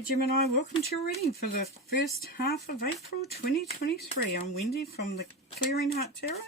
Hello Gemini, welcome to your reading for the first half of April 2023. I'm Wendy from the Clearing Heart Tarot,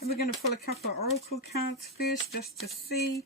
and we're going to pull a couple of oracle cards first just to see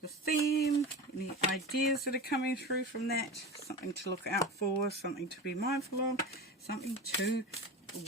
the theme, any ideas that are coming through from that, something to look out for, something to be mindful of, something to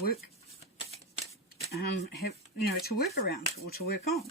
work, to work around or to work on.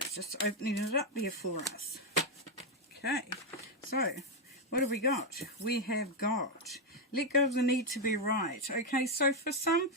So just opening it up there for us. Okay, so what have we got? We have got let go of the need to be right. Okay, so for some,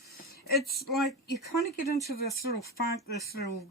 it's like you kind of get into this little funk, this little,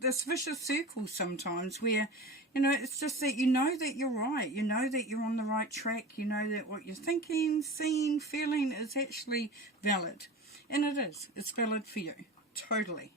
this vicious circle sometimes where, it's just that you know that you're right. You know that you're on the right track. You know that what you're thinking, seeing, feeling is actually valid. And it is. It's valid for you. Totally.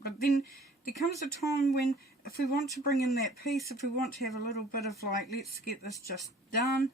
But then there comes a time when if we want to bring in that peace, if we want to have a little bit of like, let's get this just done,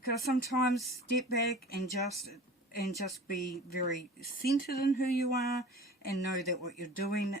because sometimes step back and just be very centered in who you are and know that what you're doing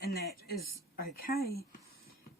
and that is okay.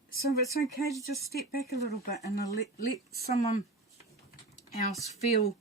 So it's okay to just step back a little bit and let someone else feel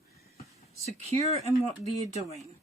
secure in what they're doing.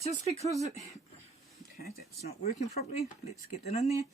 Just because okay, that's not working properly. Let's get that in there.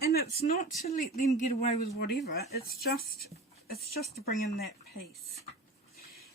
And it's not to let them get away with whatever. It's just to bring in that peace.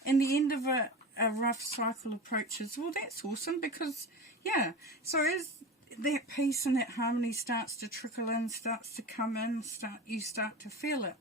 And the end of a rough cycle approaches. Well, that's awesome because, yeah. So as that peace and that harmony starts to trickle in, starts to come in, you start to feel it.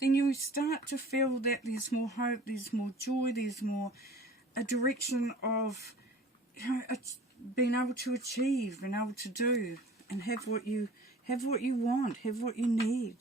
Then you start to feel that there's more hope, there's more joy, there's more a direction of, being able to achieve, being able to do, and have what you want, have what you need.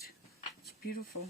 It's beautiful.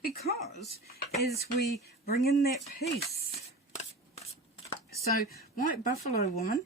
Because as we bring in that peace, so White Buffalo Woman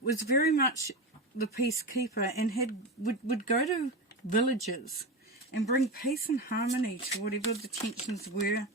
was very much the peacekeeper and would go to villages and bring peace and harmony to whatever the tensions were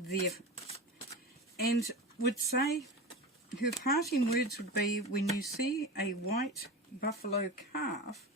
there. And would say, her parting words would be, when you see a white buffalo calf,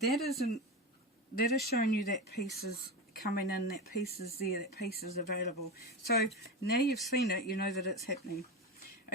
that is showing you that peace is coming in, that peace is there, that peace is available. So now you've seen it, you know that it's happening.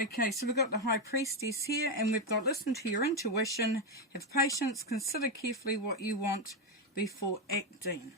Okay, so we've got the High Priestess here, and we've got listen to your intuition, have patience, consider carefully what you want before acting.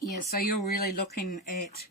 Yeah, so you're really looking at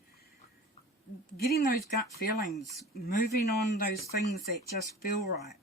getting those gut feelings, moving on those things that just feel right.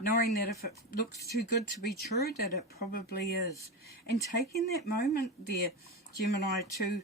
Knowing that if it looks too good to be true, that it probably is. And taking that moment there, Gemini, to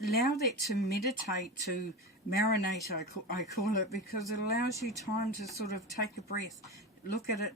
allow that to meditate, to marinate, I call it, because it allows you time to sort of take a breath, look at it,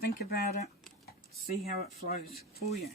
think about it, see how it flows for you.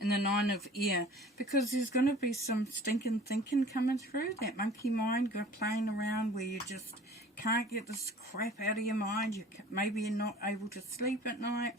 And the Nine of Air, because there's going to be some stinking thinking coming through, that monkey mind playing around where you just can't get this crap out of your mind. Maybe you're not able to sleep at night,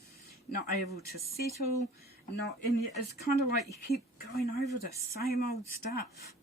not able to settle, and it's kind of like you keep going over the same old stuff.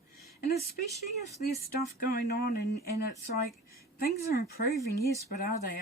And especially if there's stuff going on and it's like things are improving, yes, but are they,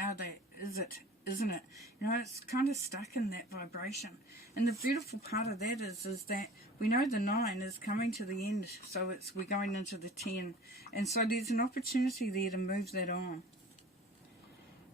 isn't it? It's kind of stuck in that vibration. And the beautiful part of that is that we know the 9 is coming to the end, so we're going into the 10. And so there's an opportunity there to move that on.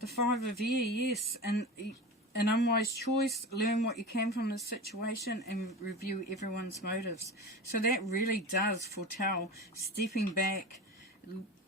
The 5 of Air, yes, and an unwise choice, learn what you can from the situation and review everyone's motives. So that really does foretell stepping back,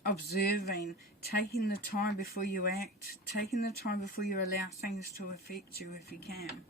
observing, taking the time before you act, taking the time before you allow things to affect you if you can.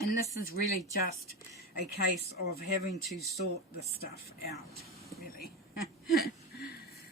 And this is really just a case of having to sort the stuff out, really.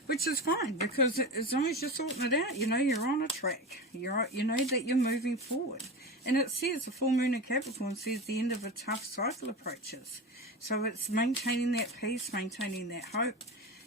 Which is fine, because as long as you're sorting it out, you're on a track. You know that you're moving forward. And it says, the full moon in Capricorn says the end of a tough cycle approaches. So it's maintaining that peace, maintaining that hope,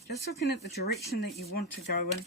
just looking at the direction that you want to go in.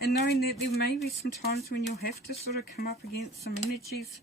And knowing that there may be some times when you'll have to sort of come up against some energies.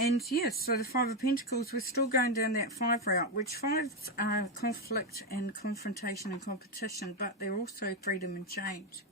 And yes, so the 5 of Pentacles, we're still going down that 5 route, which 5s are conflict and confrontation and competition, but they're also freedom and change.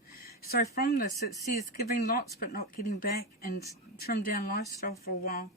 So from this, it says giving lots but not getting back, and trim down lifestyle for a while.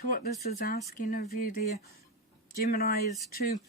So what this is asking of you there Gemini, is to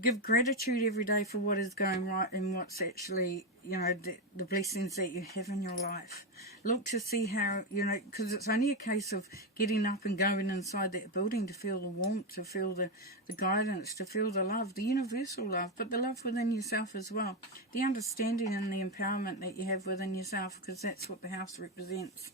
give gratitude every day for what is going right and what's actually, the blessings that you have in your life. Look to see how, because it's only a case of getting up and going inside that building to feel the warmth, to feel the guidance, to feel the love, the universal love, but the love within yourself as well. The understanding and the empowerment that you have within yourself, because that's what the house represents.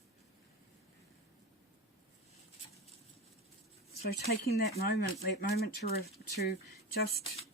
So taking that moment to just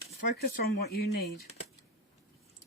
focus on what you need.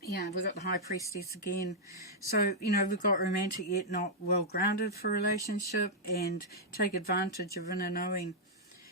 Yeah, we've got the High Priestess again. So, we've got romantic yet not well grounded for a relationship, and take advantage of inner knowing.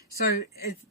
So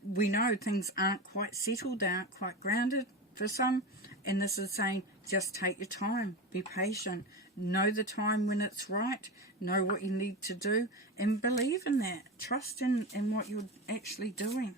we know things aren't quite settled, they aren't quite grounded for some, and this is saying just take your time, be patient, know the time when it's right, know what you need to do, and believe in that. Trust in what you're actually doing.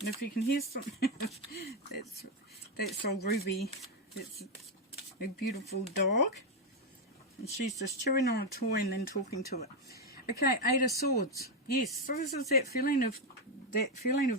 And if you can hear something, that's old Ruby. It's a beautiful dog. And she's just chewing on a toy and then talking to it. Okay, 8 of Swords. Yes, so this is that feeling of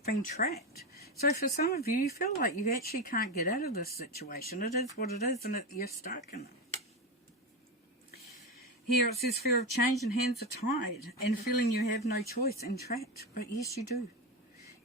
being trapped. So for some of you, you feel like you actually can't get out of this situation. It is what it is, and you're stuck in it. Here it says fear of change and hands are tied, and feeling you have no choice and trapped. But yes, you do.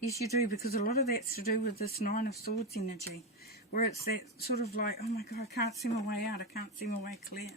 Yes, you do, because a lot of that's to do with this 9 of Swords energy, where it's that sort of like, oh my God, I can't see my way out, I can't see my way clear.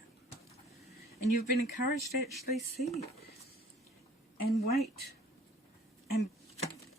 And you've been encouraged to actually see and wait and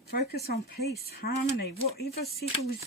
focus on peace, harmony, whatever settles.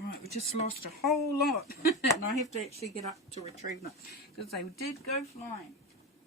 Right, we just lost a whole lot, and I have to actually get up to retrieve them, because they did go flying.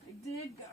They did go.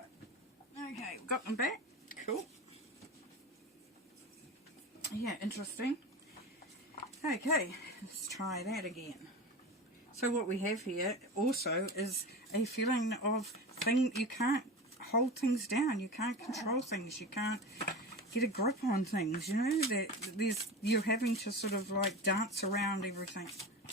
Okay, got them back. Cool. Yeah, interesting. Okay, let's try that again. So what we have here also is a feeling of you can't hold things down, you can't control things, you can't get a grip on things, that you're having to sort of like dance around everything.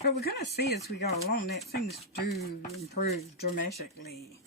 But we're going to see as we go along that things do improve dramatically.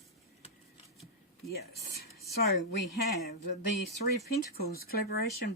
Yes. So we have the 3 of Pentacles, collaboration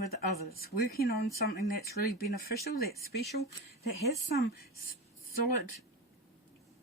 with others, working on something that's really beneficial, that's special, that has some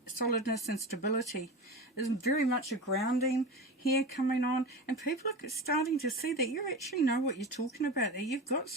solidness and stability. There's very much a grounding here coming on, and people are starting to see that you actually know what you're talking about, that you've got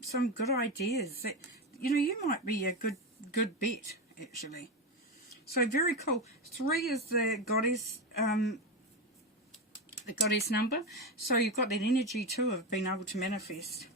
some good ideas, that you might be a good bet actually. So very cool. 3 is the goddess number. So you've got that energy too of being able to manifest.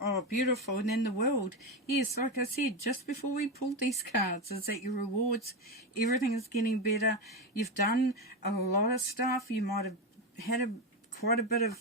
Oh, beautiful. And then the World. Yes, like I said, just before we pulled these cards, is that your rewards, everything is getting better. You've done a lot of stuff. You might have had quite a bit of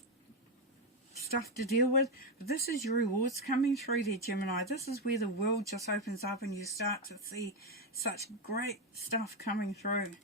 stuff to deal with. But this is your rewards coming through there, Gemini. This is where the world just opens up and you start to see such great stuff coming through.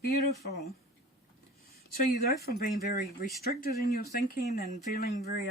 Beautiful. So you go from being very restricted in your thinking and feeling very,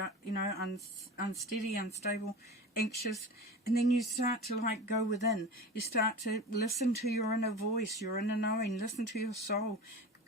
unsteady, unstable, anxious, and then you start to go within. You start to listen to your inner voice, your inner knowing, listen to your soul,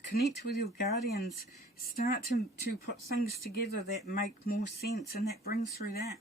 connect with your guardians, start to put things together that make more sense, and that brings through that.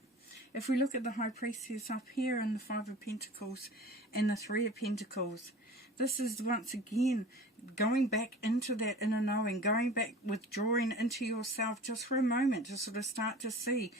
If we look at the High Priestess up here and the 5 of Pentacles and the 3 of Pentacles, this is once again going back into that inner knowing, going back, withdrawing into yourself just for a moment to sort of start to see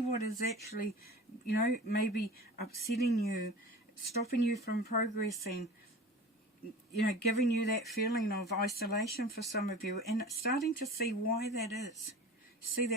what is actually, maybe upsetting you, stopping you from progressing, giving you that feeling of isolation for some of you, and starting to see why that is.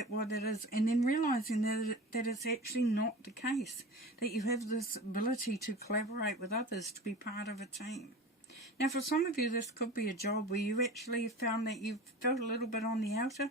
What that is, and then realizing that it's actually not the case, that you have this ability to collaborate with others, to be part of a team. Now for some of you this could be a job where you actually found that you've felt a little bit on the outer,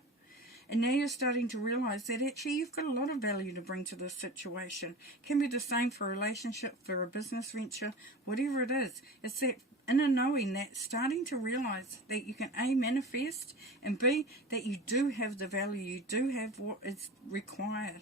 and now you're starting to realize that actually you've got a lot of value to bring to this situation. It can be the same for a relationship, for a business venture, whatever it is. It's that inner knowing, that starting to realize that you can A, manifest, and B, that you do have the value, you do have what is required.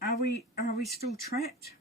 Are we still trapped?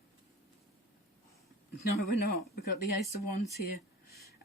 No, we're not. We've got the Ace of Wands here.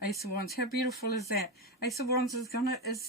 Ace of Wands. How beautiful is that? Ace of Wands is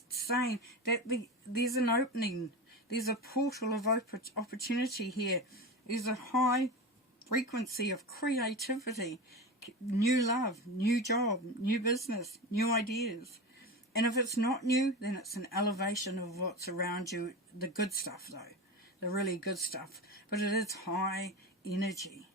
saying that there's an opening. There's a portal of opportunity here. There's a high frequency of creativity, new love, new job, new business, new ideas. And if it's not new, then it's an elevation of what's around you. The good stuff, though. The really good stuff. But it is high energy.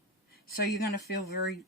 So you're going to feel very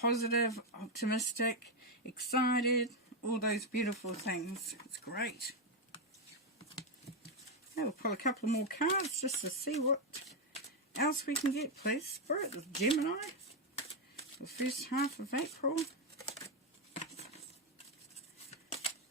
positive, optimistic, excited, all those beautiful things. It's great. Now we'll pull a couple more cards just to see what else we can get, please. Spirit of Gemini. The first half of April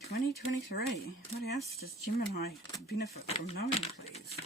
2023. What else does Gemini benefit from knowing, please?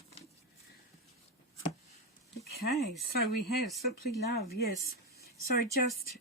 Okay, so we have simply love, yes. So just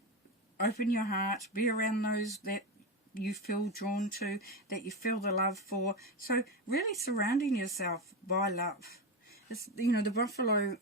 open your heart, be around those that you feel drawn to, that you feel the love for. So really surrounding yourself by love. It's, you know, the white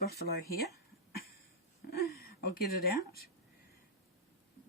buffalo here, I'll get it out,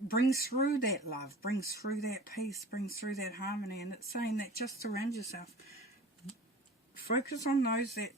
brings through that love, brings through that peace, brings through that harmony, and it's saying that just surround yourself. Focus on those that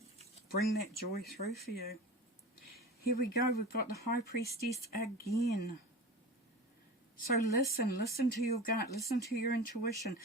bring that joy through for you. Here we go, we've got the High Priestess again. So listen to your gut, listen to your intuition.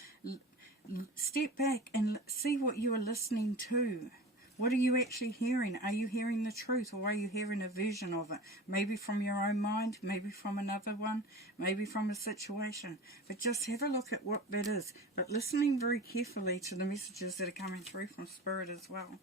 Step back and see what you are listening to. What are you actually hearing? Are you hearing the truth, or are you hearing a version of it? Maybe from your own mind, maybe from another one, maybe from a situation. But just have a look at what that is. But listening very carefully to the messages that are coming through from Spirit as well.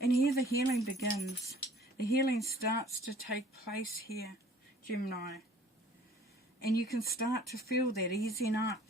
And here the healing begins. The healing starts to take place here, Gemini. And you can start to feel that easing up.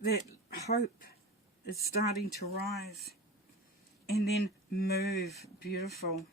That hope is starting to rise. And then move. Beautiful.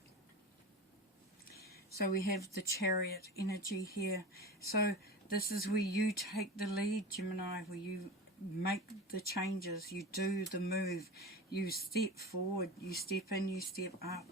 So we have the Chariot energy here. So this is where you take the lead, Gemini, where you make the changes, you do the move, you step forward, you step in, you step up.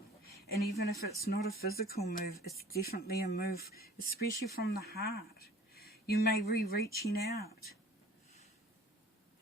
And even if it's not a physical move, it's definitely a move, especially from the heart. You may be reaching out.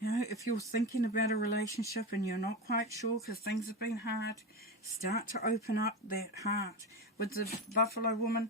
You know, if you're thinking about a relationship and you're not quite sure because things have been hard, start to open up that heart. With the Buffalo woman,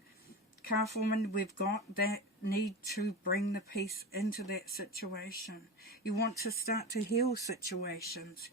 Calf woman, we've got that need to bring the peace into that situation. You want to start to heal situations.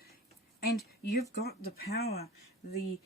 And you've got the power, the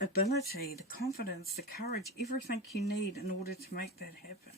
ability, the confidence, the courage, everything you need in order to make that happen.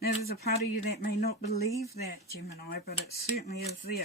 Now, there's a part of you that may not believe that, Gemini, but it certainly is there.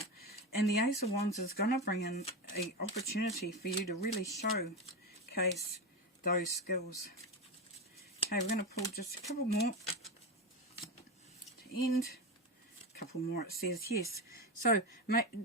And the Ace of Wands is going to bring in an opportunity for you to really showcase those skills. Okay, we're going to pull just a couple more to end. A couple more, it says, yes. So,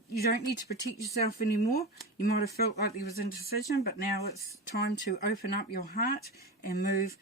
you don't need to protect yourself anymore. You might have felt like there was indecision, but now it's time to open up your heart and move,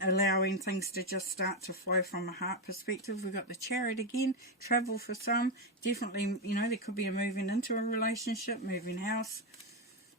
allowing things to just start to flow from a heart perspective. We've got the Chariot again, travel for some. Definitely, you know, there could be a moving into a relationship, moving house,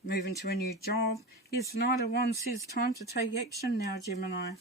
moving to a new job. Yes, Knight of Wands says time to take action now, Gemini.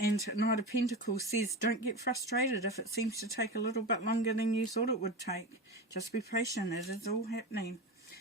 And Knight of Pentacles says don't get frustrated if it seems to take a little bit longer than you thought it would take. Just be patient, it is all happening.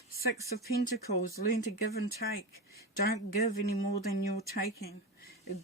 Six of Pentacles, learn to give and take. Don't give any more than you're taking.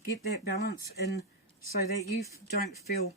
Get that balance in so that you don't feel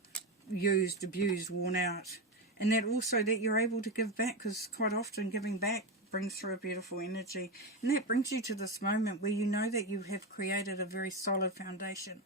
used, abused, worn out. And that also that you're able to give back, because quite often giving back brings through a beautiful energy. And that brings you to this moment where you know that you have created a very solid foundation.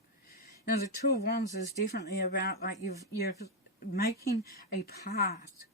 Now the Two of Wands is definitely about like you're making a path.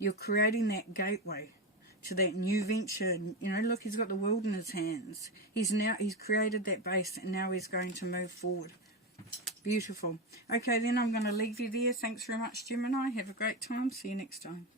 You're creating that gateway to that new venture. You know, look, he's got the world in his hands. He's created that base, and now he's going to move forward. Beautiful. Okay, then I'm going to leave you there. Thanks very much, Gemini. Have a great time. See you next time.